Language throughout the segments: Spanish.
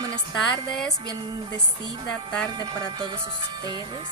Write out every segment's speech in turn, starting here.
Buenas tardes, bendecida tarde para todos ustedes.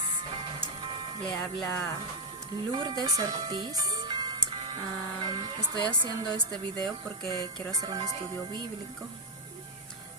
Le habla Lourdes Ortiz. Estoy haciendo este video porque quiero hacer un estudio bíblico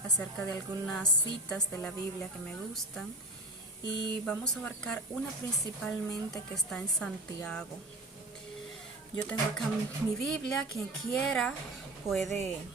acerca de algunas citas de la Biblia que me gustan y vamos a abarcar una principalmente que está en Santiago. Yo tengo acá mi Biblia, quien quiera puede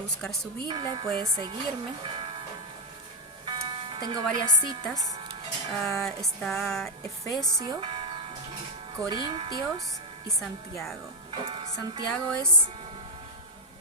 buscar su Biblia y puede seguirme. Tengo varias citas. Está Efesios, Corintios y Santiago. Santiago es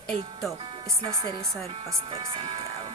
el top, es la cereza del pastel, Santiago.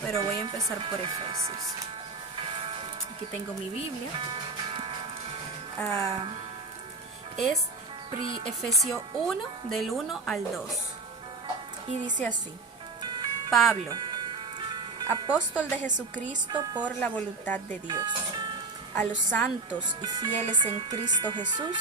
Pero voy a empezar por Efesios. Aquí tengo mi Biblia. Es Efesios 1, del 1 al 2. Y dice así: Pablo, apóstol de Jesucristo por la voluntad de Dios, a los santos y fieles en Cristo Jesús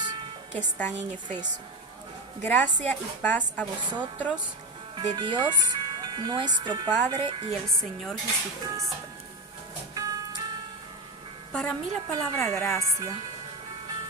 que están en Efeso. Gracia y paz a vosotros, de Dios nuestro Padre y el Señor Jesucristo. Para mí la palabra gracia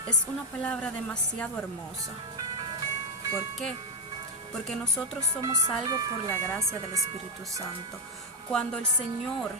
es una palabra demasiado hermosa. ¿Por qué? Porque nosotros somos salvos por la gracia del Espíritu Santo. Cuando el Señor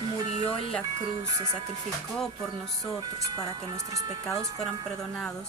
murió en la cruz, se sacrificó por nosotros para que nuestros pecados fueran perdonados,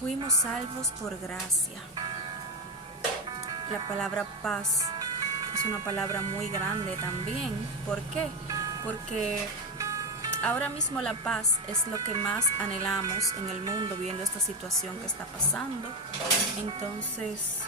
fuimos salvos por gracia. La palabra paz es una palabra muy grande también. ¿Por qué? Porque ahora mismo la paz es lo que más anhelamos en el mundo, viendo esta situación que está pasando. Entonces,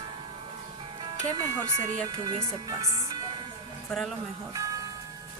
¿qué mejor sería que hubiese paz? Fuera lo mejor.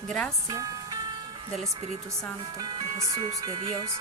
Gracia del Espíritu Santo, de Jesús, de Dios,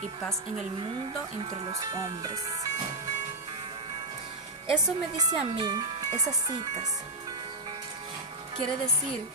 y paz en el mundo entre los hombres. Eso me dice a mí, esas citas, quiere decir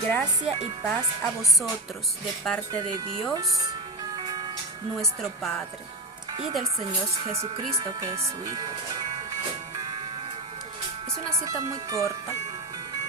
gracia y paz a vosotros de parte de Dios, nuestro Padre, y del Señor Jesucristo, que es su Hijo. Es una cita muy corta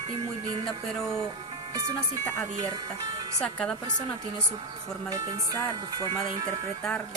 y muy linda, pero es una cita abierta. O sea, cada persona tiene su forma de pensar, su forma de interpretarlo.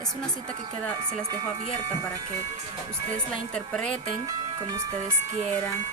Es una cita que se las dejo abierta para que ustedes la interpreten como ustedes quieran,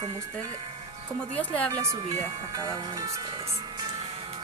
como Dios le habla a su vida a cada uno de ustedes.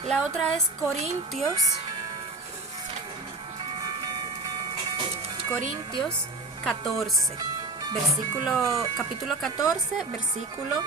La otra es Corintios 14, capítulo 14, versículo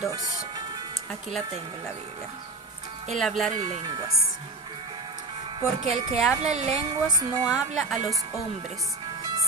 2. Aquí la tengo en la Biblia. El hablar en lenguas. Porque el que habla en lenguas no habla a los hombres,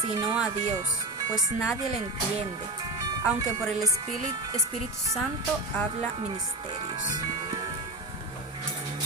sino a Dios, pues nadie le entiende, aunque por el Espíritu Santo habla ministerios.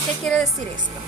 ¿Qué quiere decir esto?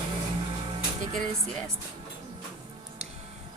¿Qué quiere decir esto?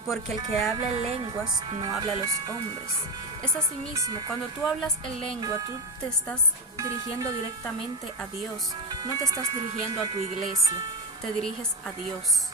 Porque el que habla en lenguas no habla a los hombres. Es así mismo, cuando tú hablas en lengua, tú te estás dirigiendo directamente a Dios. No te estás dirigiendo a tu iglesia, te diriges a Dios,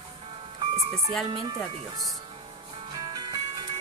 especialmente a Dios.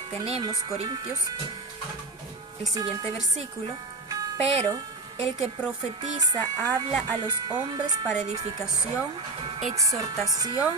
Tenemos Corintios, el siguiente versículo: pero el que profetiza habla a los hombres para edificación, exhortación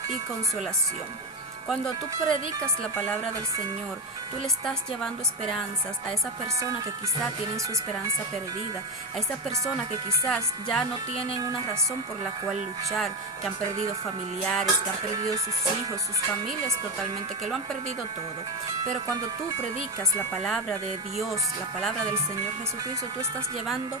y consolación. Cuando tú predicas la palabra del Señor, tú le estás llevando esperanzas a esa persona que quizá tienen su esperanza perdida, a esa persona que quizás ya no tienen una razón por la cual luchar, que han perdido familiares, que han perdido sus hijos, sus familias totalmente, que lo han perdido todo. Pero cuando tú predicas la palabra de Dios, la palabra del Señor Jesucristo, tú estás llevando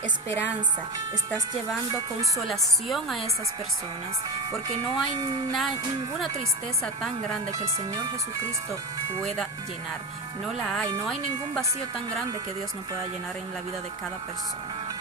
esperanza, estás llevando consolación a esas personas, porque no hay ninguna tristeza tan grande que el Señor Jesucristo pueda llenar. No la hay, no hay ningún vacío tan grande que Dios no pueda llenar en la vida de cada persona.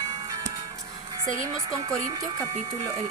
Seguimos con Corintios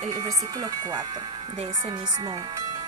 el versículo 4 de ese mismo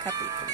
capítulo.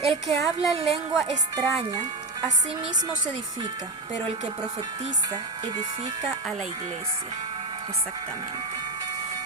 El que habla en lengua extraña a sí mismo se edifica, pero el que profetiza edifica a la iglesia. Exactamente.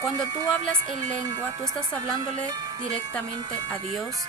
Cuando tú hablas en lengua, tú estás hablándole directamente a Dios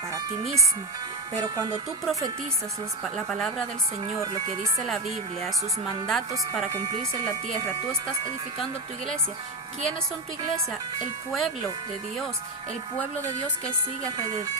para ti mismo. Pero cuando tú profetizas la palabra del Señor, lo que dice la Biblia, sus mandatos para cumplirse en la tierra, tú estás edificando tu iglesia. ¿Quiénes son tu iglesia? El pueblo de Dios, el pueblo de Dios que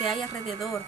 hay alrededor,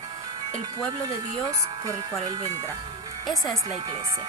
el pueblo de Dios por el cual Él vendrá. Esa es la iglesia.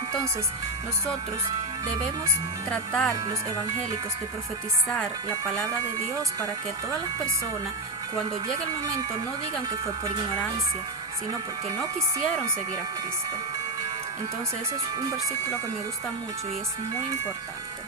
Entonces, nosotros debemos tratar, los evangélicos, de profetizar la palabra de Dios para que todas las personas, cuando llegue el momento, no digan que fue por ignorancia, sino porque no quisieron seguir a Cristo. Entonces, eso es un versículo que me gusta mucho y es muy importante.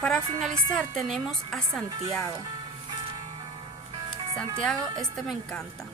Para finalizar, tenemos a Santiago. Santiago, me encanta.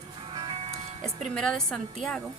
Es primera de Santiago.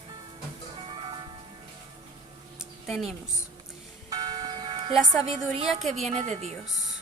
Tenemos la sabiduría que viene de Dios.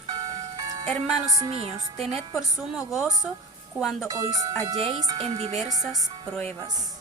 Hermanos míos, tened por sumo gozo cuando os halléis en diversas pruebas.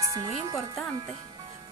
Es muy importante.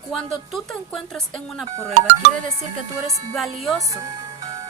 Cuando tú te encuentras en una prueba, quiere decir que tú eres valioso.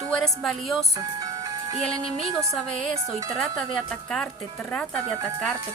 Tú eres valioso. Y el enemigo sabe eso y trata de atacarte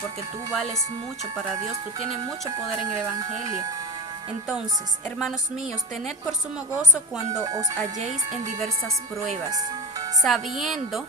porque tú vales mucho para Dios. Tú tienes mucho poder en el evangelio. Entonces, hermanos míos, tened por sumo gozo cuando os halléis en diversas pruebas, sabiendo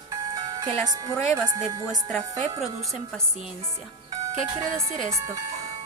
que las pruebas de vuestra fe producen paciencia. ¿Qué quiere decir esto?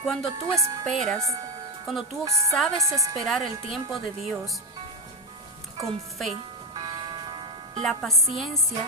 Cuando tú esperas, cuando tú sabes esperar el tiempo de Dios con fe, la paciencia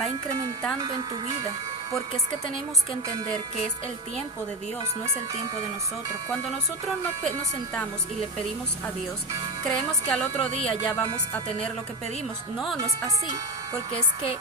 va incrementando en tu vida. Porque es que tenemos que entender que es el tiempo de Dios, no es el tiempo de nosotros. Cuando nosotros nos sentamos y le pedimos a Dios, creemos que al otro día ya vamos a tener lo que pedimos. No, no es así, porque es que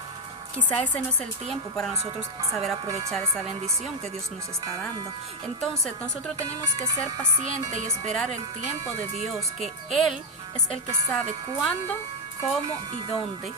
quizá ese no es el tiempo para nosotros saber aprovechar esa bendición que Dios nos está dando. Entonces, nosotros tenemos que ser pacientes y esperar el tiempo de Dios, que Él es el que sabe cuándo, cómo y dónde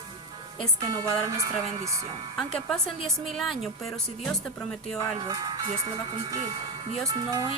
es que nos va a dar nuestra bendición. Aunque pasen 10,000 años, pero si Dios te prometió algo, Dios lo va a cumplir. Dios no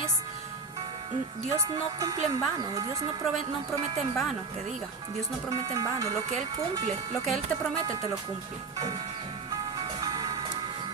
cumple en vano. Dios no promete en vano, que diga. Dios no promete en vano. Lo que Él cumple, lo que Él te promete, te lo cumple.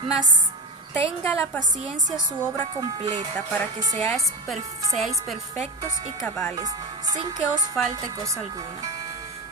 Mas tenga la paciencia su obra completa para que seáis perfectos y cabales, sin que os falte cosa alguna.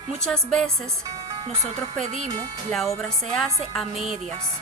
Muchas veces nosotros pedimos, la obra se hace a medias.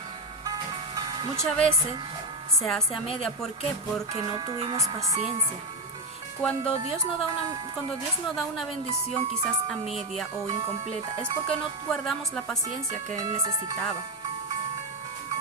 Muchas veces se hace a media. ¿Por qué? Porque no tuvimos paciencia. Cuando Dios nos da una bendición quizás a media o incompleta, es porque no guardamos la paciencia que Él necesitaba.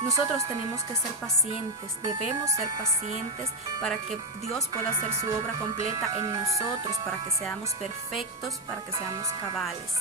Nosotros tenemos que ser pacientes, debemos ser pacientes para que Dios pueda hacer su obra completa en nosotros, para que seamos perfectos, para que seamos cabales.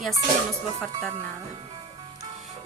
Y así no nos va a faltar nada.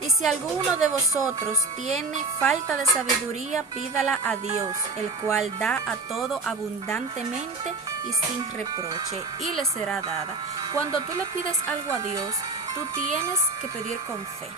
Y si alguno de vosotros tiene falta de sabiduría, pídala a Dios, el cual da a todo abundantemente y sin reproche, y le será dada. Cuando tú le pides algo a Dios, tú tienes que pedir con fe.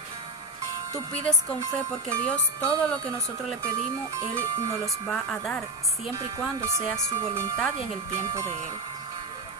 Tú pides con fe porque Dios, todo lo que nosotros le pedimos, Él nos los va a dar, siempre y cuando sea su voluntad y en el tiempo de Él.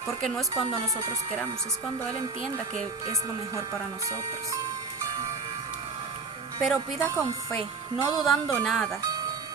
Porque no es cuando nosotros queramos, es cuando Él entienda que es lo mejor para nosotros. Pero pida con fe, no dudando nada,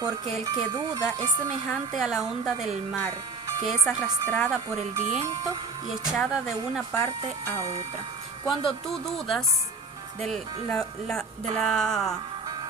porque el que duda es semejante a la onda del mar, que es arrastrada por el viento y echada de una parte a otra. Cuando tú dudas de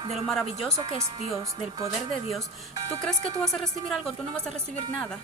lo maravilloso que es Dios, del poder de Dios, tú crees que tú vas a recibir algo, tú no vas a recibir nada.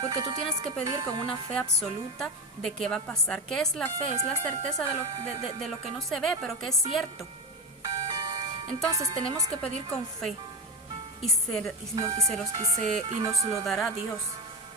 Porque tú tienes que pedir con una fe absoluta de qué va a pasar. ¿Qué es la fe? Es la certeza de lo que no se ve, pero que es cierto. Entonces tenemos que pedir con fe y nos lo dará Dios.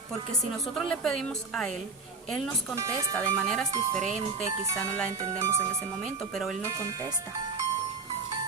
Porque si nosotros le pedimos a Él, Él nos contesta de maneras diferentes, quizá no la entendemos en ese momento, pero Él nos contesta.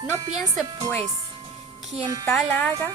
No piense pues quien tal haga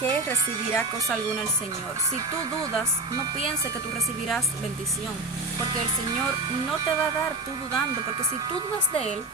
que recibirá cosa alguna el Señor. Si tú dudas, no piense que tú recibirás bendición, porque el Señor no te va a dar tú dudando, porque si tú dudas de Él,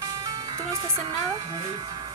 tú no estás en nada.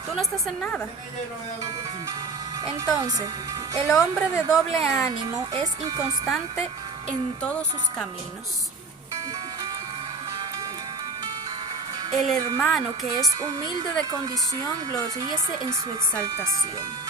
Tú no estás en nada. Entonces, el hombre de doble ánimo es inconstante en todos sus caminos. El hermano que es humilde de condición, gloríese en su exaltación.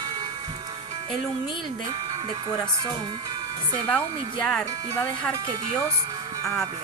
El humilde de corazón se va a humillar y va a dejar que Dios hable.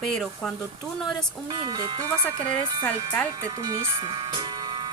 Pero cuando tú no eres humilde, tú vas a querer exaltarte tú mismo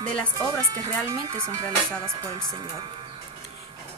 de las obras que realmente son realizadas por el Señor.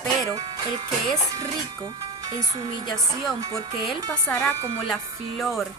Pero el que es rico en su humillación, porque él pasará como la flor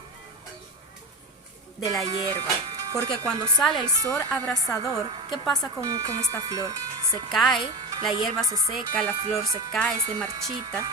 de la hierba. Porque cuando sale el sol abrasador, ¿qué pasa con esta flor? Se cae, la hierba se seca, la flor se cae, se marchita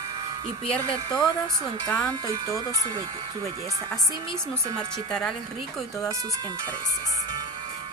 y pierde todo su encanto y toda su belleza. Asimismo se marchitará el rico y todas sus empresas.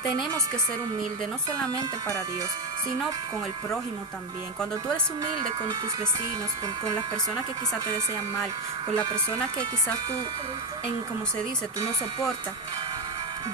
Tenemos que ser humildes, no solamente para Dios, sino con el prójimo también. Cuando tú eres humilde con tus vecinos, con las personas que quizás te desean mal, con las personas que quizás tú, como se dice, tú no soportas,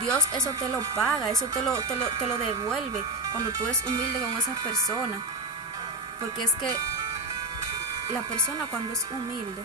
Dios eso te lo paga, eso te lo devuelve cuando tú eres humilde con esas personas. Porque es que la persona cuando es humilde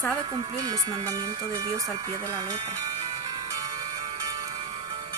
sabe cumplir los mandamientos de Dios al pie de la letra.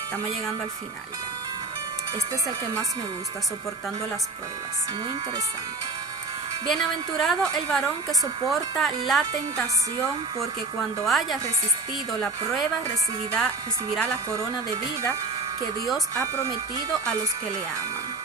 Estamos llegando al final ya. Este es el que más me gusta, soportando las pruebas. Muy interesante. Bienaventurado el varón que soporta la tentación, porque cuando haya resistido la prueba recibirá la corona de vida que Dios ha prometido a los que le aman.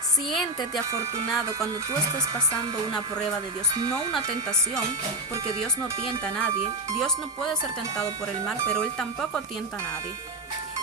Siéntete afortunado cuando tú estés pasando una prueba de Dios, no una tentación, porque Dios no tienta a nadie. Dios no puede ser tentado por el mal, pero Él tampoco tienta a nadie.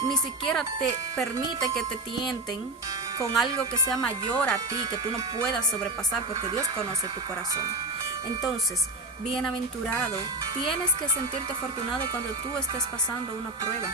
Ni siquiera te permite que te tienten con algo que sea mayor a ti, que tú no puedas sobrepasar, porque Dios conoce tu corazón. Entonces, bienaventurado, tienes que sentirte afortunado cuando tú estés pasando una prueba,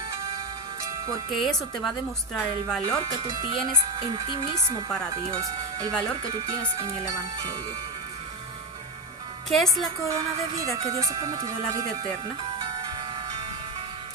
porque eso te va a demostrar el valor que tú tienes en ti mismo para Dios, el valor que tú tienes en el Evangelio. ¿Qué es la corona de vida que Dios ha prometido? La vida eterna.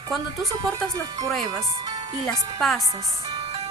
Cuando tú soportas las pruebas y las pasas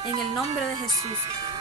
en el nombre de Jesús,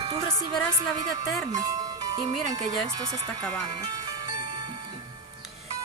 tú recibirás la vida eterna. Y miren que ya esto se está acabando.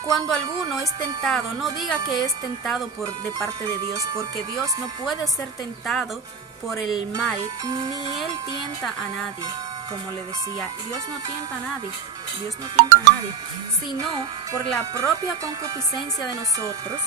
Cuando alguno es tentado, no diga que es tentado de parte de Dios, porque Dios no puede ser tentado por el mal, ni Él tienta a nadie. Como le decía, Dios no tienta a nadie, Dios no tienta a nadie, sino por la propia concupiscencia de nosotros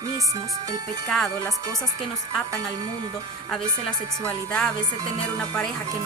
mismos, el pecado, las cosas que nos atan al mundo, a veces la sexualidad, a veces tener una pareja que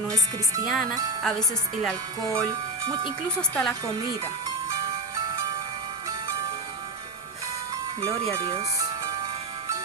no es cristiana, a veces el alcohol, incluso hasta la comida. Gloria a Dios.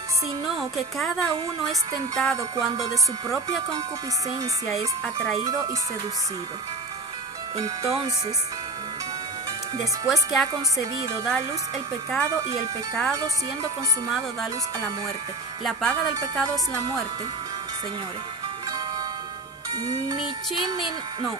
Sino que cada uno es tentado cuando de su propia concupiscencia es atraído y seducido. Entonces, después que ha concebido, da a luz el pecado, y el pecado, siendo consumado, da luz a la muerte. La paga del pecado es la muerte, señores.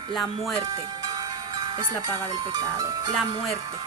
La muerte es la paga del pecado, la muerte.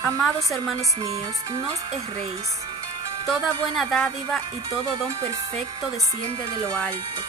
Amados hermanos míos, no os erréis. Toda buena dádiva y todo don perfecto desciende de lo alto.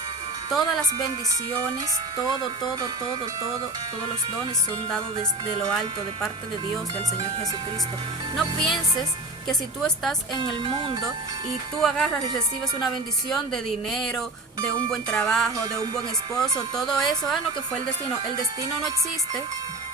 Todas las bendiciones, todos los dones son dados desde lo alto, de parte de Dios, del Señor Jesucristo. No pienses que si tú estás en el mundo y tú agarras y recibes una bendición de dinero, de un buen trabajo, de un buen esposo, todo eso, que fue el destino. El destino no existe.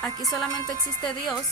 Aquí solamente existe Dios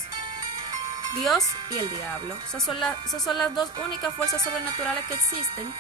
y el diablo. Esas son las dos únicas fuerzas sobrenaturales que existen.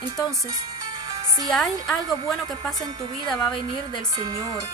Entonces, si hay algo bueno que pasa en tu vida, va a venir del Señor.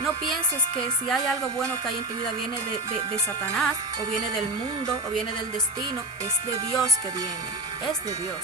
No pienses que si hay algo bueno que hay en tu vida viene de Satanás, o viene del mundo, o viene del destino. Es de Dios que viene, es de Dios.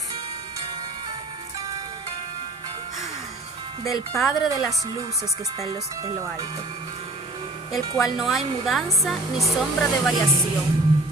Del Padre de las luces que está en lo alto, el cual no hay mudanza ni sombra de variación.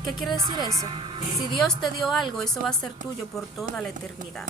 ¿Qué quiere decir eso? Si Dios te dio algo, eso va a ser tuyo por toda la eternidad.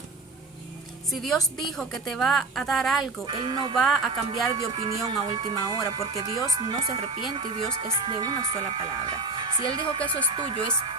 Si Dios dijo que te va a dar algo, Él no va a cambiar de opinión a última hora, porque Dios no se arrepiente y Dios es de una sola palabra. Si Él dijo que eso es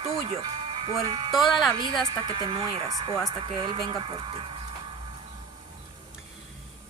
tuyo por toda la vida hasta que te mueras o hasta que Él venga por ti.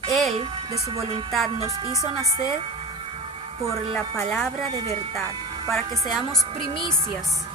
Él, de su voluntad, nos hizo nacer por la palabra de verdad, para que seamos primicias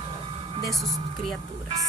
de sus criaturas.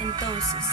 Entonces,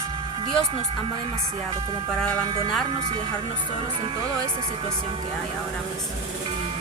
Dios nos ama demasiado como para abandonarnos y dejarnos solos en toda esta situación que hay ahora mismo.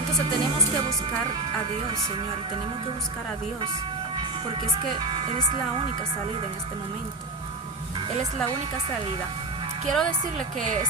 Entonces tenemos que buscar a Dios, Señor, tenemos que buscar a Dios, porque es que Él es la única salida en este momento. Él es la única salida. Quiero decirle que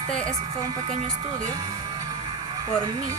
fue un pequeño estudio por mí.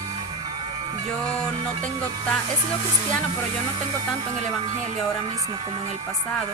Yo no tengo he sido cristiano, pero yo no tengo tanto en el evangelio ahora mismo como en el pasado.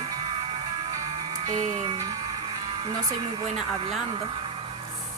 No soy muy buena hablando,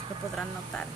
lo podrán notar.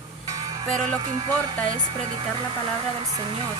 Pero lo que importa es predicar la palabra del Señor.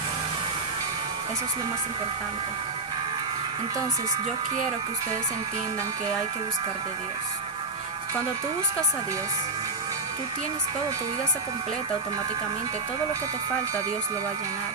Eso es lo más importante. Entonces, yo quiero que ustedes entiendan que hay que buscar de Dios. Cuando tú buscas a Dios, tú tienes todo, tu vida se completa automáticamente. Todo lo que te falta, Dios lo va a llenar.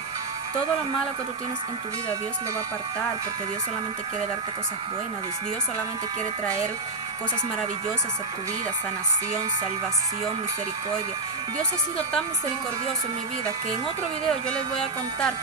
Todo lo malo que tú tienes en tu vida, Dios lo va a apartar, porque Dios solamente quiere darte cosas buenas. Dios solamente quiere traer cosas maravillosas a tu vida, sanación, salvación, misericordia. Dios ha sido tan misericordioso en mi vida que en otro video yo les voy a contar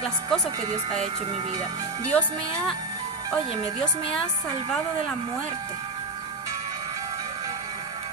las cosas que Dios ha hecho en mi vida. Dios me ha salvado de la muerte.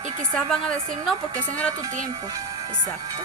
Y quizás van a decir, no, porque ese no era tu tiempo. Exacto.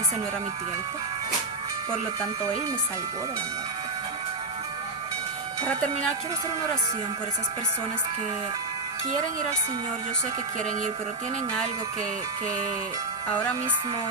Ese no era mi tiempo. Por lo tanto, Él me salvó de la muerte. Para terminar, quiero hacer una oración por esas personas que quieren ir al Señor. Yo sé que quieren ir, pero tienen algo que ahora mismo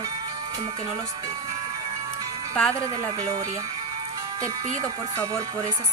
como que no los deja. Padre de la gloria, te pido por favor por esas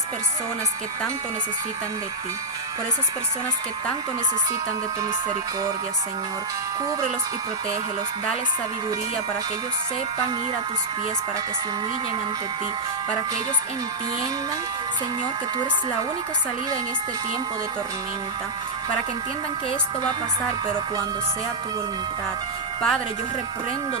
personas que tanto necesitan de ti, por esas personas que tanto necesitan de tu misericordia, Señor. Cúbrelos y protégelos, dales sabiduría para que ellos sepan ir a tus pies, para que se humillen ante ti, para que ellos entiendan, Señor, que tú eres la única salida en este tiempo de tormenta, para que entiendan que esto va a pasar, pero cuando sea tu voluntad. Padre, yo reprendo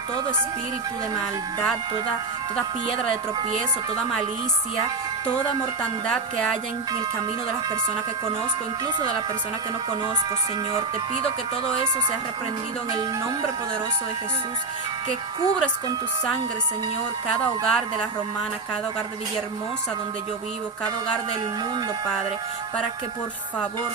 todo espíritu de maldad, toda piedra de tropiezo, toda malicia, toda mortandad que haya en el camino de las personas que conozco, incluso de las personas que no conozco, Señor. Te pido que todo eso sea reprendido en el nombre poderoso de Jesús, que cubres con tu sangre, Señor, cada hogar de la Romana, cada hogar de Villahermosa donde yo vivo, cada hogar del mundo, Padre, para que por favor,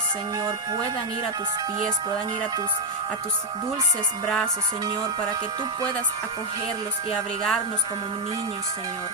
Señor, puedan ir a tus pies, puedan ir a tus dulces brazos, Señor, para que tú puedas acogerlos y abrigarnos como niños, Señor.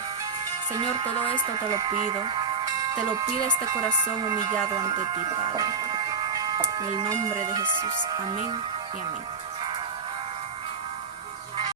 Señor, todo esto te lo pide este corazón humillado ante ti, Padre. En el nombre de Jesús. Amén y amén.